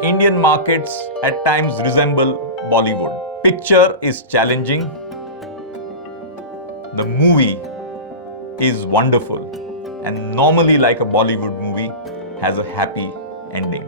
The Indian markets at times resemble Bollywood. Picture is challenging. The movie is wonderful, and normally, like a Bollywood movie, has a happy ending.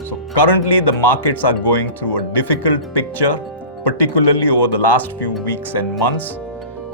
So currently the markets are going through a difficult picture, particularly over the last few weeks and months.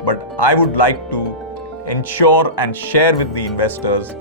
But I would like to ensure and share with the investors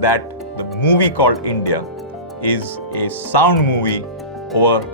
that the movie called India is a sound movie over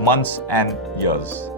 months and years.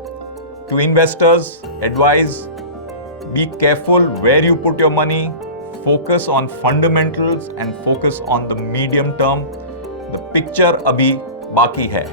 To investors, advise, be careful where you put your money, focus on fundamentals and focus on the medium term. The picture abhi baki hai.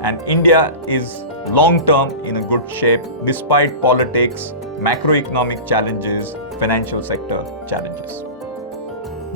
And India is long term in a good shape despite politics, macroeconomic challenges, financial sector challenges.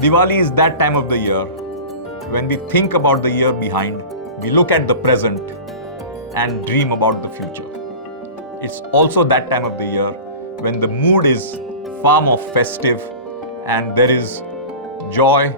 Diwali is that time of the year when we think about the year behind, we look at the present and dream about the future. It's also that time of the year when the mood is far more festive and there is joy,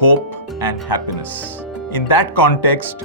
hope and happiness. In that context,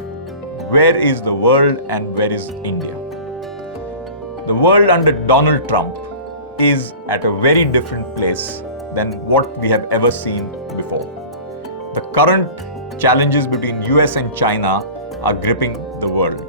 where is the world and where is India? The world under Donald Trump is at a very different place than what we have ever seen before. The current challenges between US and China are gripping the world.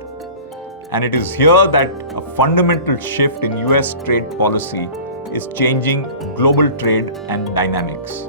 And it is here that a fundamental shift in US trade policy is changing global trade and dynamics.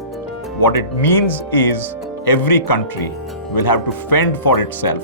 What it means is every country will have to fend for itself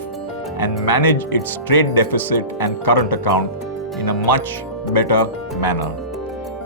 and manage its trade deficit and current account in a much better manner.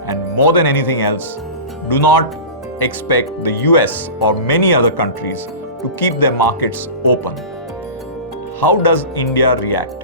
And more than anything else, do not expect the US or many other countries to keep their markets open. How does India react?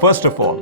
First of all,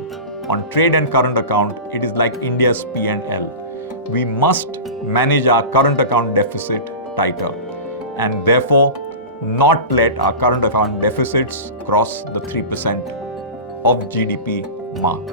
on trade and current account, it is like India's P&L. We must manage our current account deficit tighter and therefore not let our current account deficits cross the 3% of GDP mark.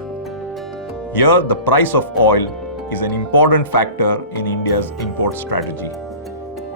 Here, the price of oil is an important factor in India's import strategy.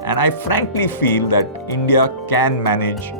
And I frankly feel that India can manage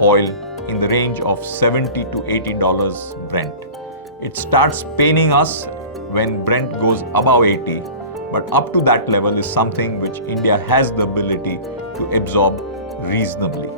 oil in the range of $70 to $80 Brent. It starts paining us when Brent goes above 80, but up to that level is something which India has the ability to absorb reasonably.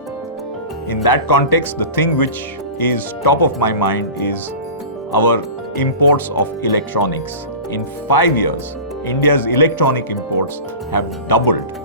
In that context, the thing which is top of my mind is our imports of electronics. In 5 years, India's electronic imports have doubled.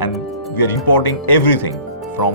And we are importing everything from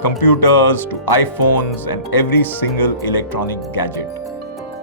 computers to iPhones and every single electronic gadget.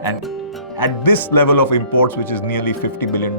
And at this level of imports, which is nearly $50 billion,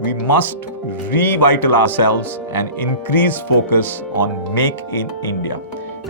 we must revitalize ourselves and increase focus on Make in India.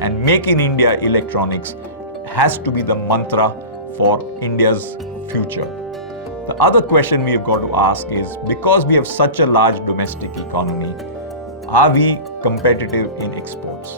And Make in India electronics has to be the mantra for India's future. The other question we have got to ask is, because we have such a large domestic economy, are we competitive in exports?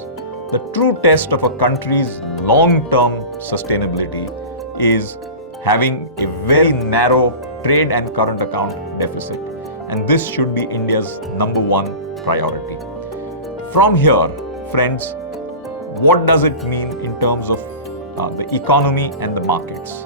The true test of a country's long-term sustainability is having a very narrow trade and current account deficit. And this should be India's number one priority. From here, friends, what does it mean in terms of the economy and the markets?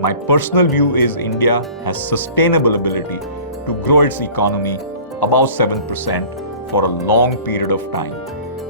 My personal view is India has sustainable ability to grow its economy above 7% for a long period of time.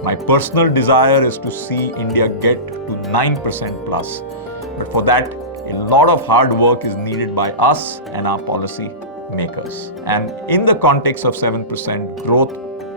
My personal desire is to see India get to 9% plus. But for that, a lot of hard work is needed by us and our policy makers. And in the context of 7% growth,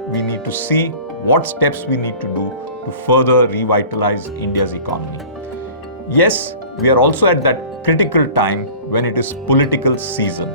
we need to see what steps we need to do to further revitalize India's economy. Yes, we are also at that critical time when it is political season.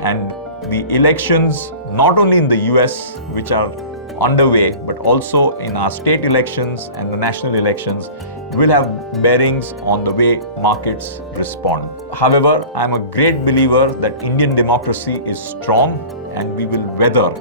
And the elections, not only in the US, which are underway, but also in our state elections and the national elections, will have bearings on the way markets respond. However, I'm a great believer that Indian democracy is strong and we will weather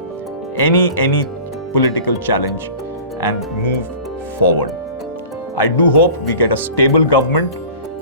any political challenge and move forward. I do hope we get a stable government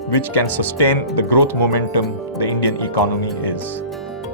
which can sustain the growth momentum the Indian economy is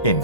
in.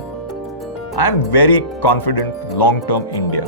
I am very confident long-term India.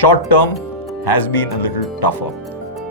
Short-term has been a little tougher.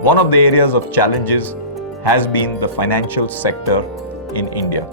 One of the areas of challenges has been the financial sector in India.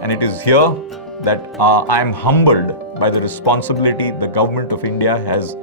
And it is here that I am humbled by the responsibility the government of India has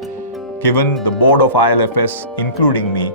given the board of ILFS, including me,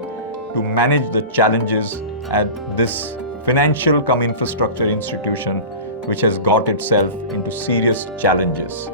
to manage the challenges at this financial cum infrastructure institution which has got itself into serious challenges.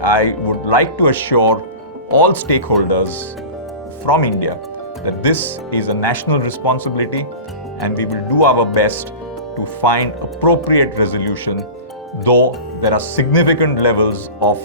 I would like to assure all stakeholders from India that this is a national responsibility and we will do our best to find appropriate resolution, though there are significant levels of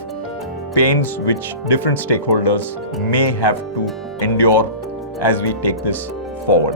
pains which different stakeholders may have to endure as we take this forward.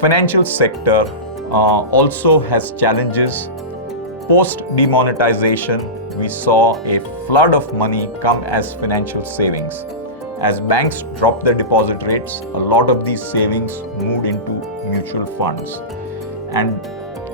Financial sector also has challenges. Post demonetization, we saw a flood of money come as financial savings. As banks dropped their deposit rates, a lot of these savings moved into mutual funds. And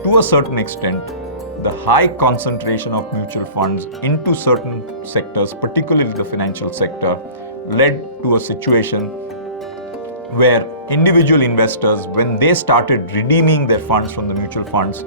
to a certain extent, the high concentration of mutual funds into certain sectors, particularly the financial sector, led to a situation where individual investors, when they started redeeming their funds from the mutual funds,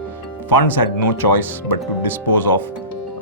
funds had no choice but to dispose of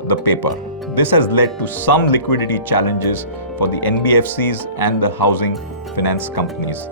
the paper. This has led to some liquidity challenges for the NBFCs and the housing finance companies.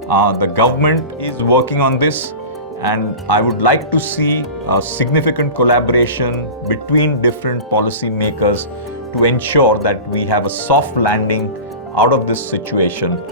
The government is working on this, and I would like to see a significant collaboration between different policy makers to ensure that we have a soft landing out of this situation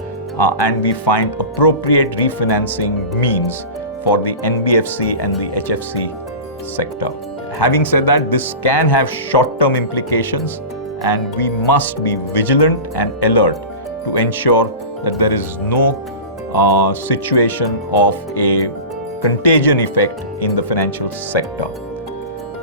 and we find appropriate refinancing means for the NBFC and the HFC sector. Having said that, this can have short-term implications and we must be vigilant and alert to ensure that there is no situation of a contagion effect in the financial sector.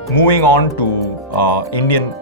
Moving on to Indian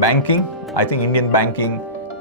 banking, I think Indian banking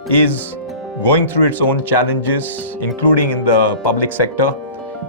is going through its own challenges, including in the public sector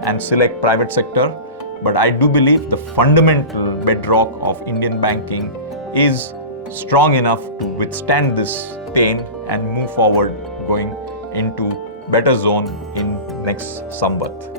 and select private sector. But I do believe the fundamental bedrock of Indian banking is strong enough to withstand this pain and move forward, going into better zone in next Samvat.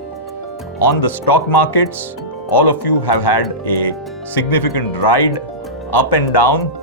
On the stock markets, all of you have had a significant ride up and down,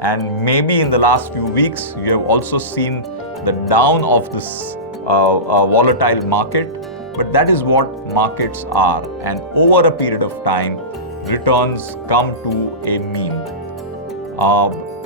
and maybe in the last few weeks you have also seen the down of this volatile market. But that is what markets are, and over a period of time, returns come to a mean.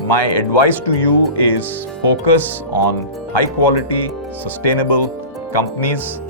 My advice to you is focus on high quality, sustainable companies.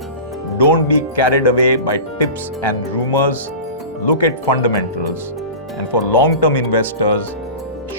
Don't be carried away by tips and rumors. Look at fundamentals. And for long-term investors,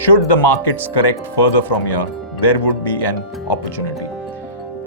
should the markets correct further from here, there would be an opportunity.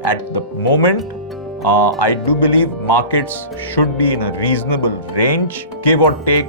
At the moment, I do believe markets should be in a reasonable range, give or take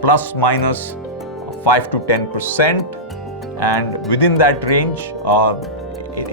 plus minus 5 to 10%, and within that range,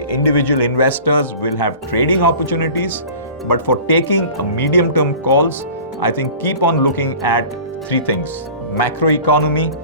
individual investors will have trading opportunities. But for taking a medium-term calls, I think keep on looking at three things: macroeconomy,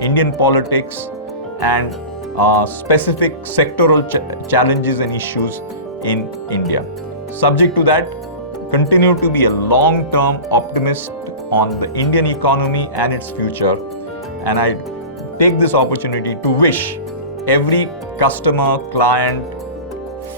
Indian politics, and specific sectoral challenges and issues in India. Subject to that, continue to be a long-term optimist on the Indian economy and its future. And I take this opportunity to wish every customer, client,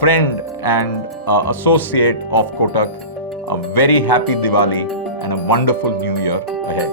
friend and associate of Kotak a very happy Diwali and a wonderful new year ahead.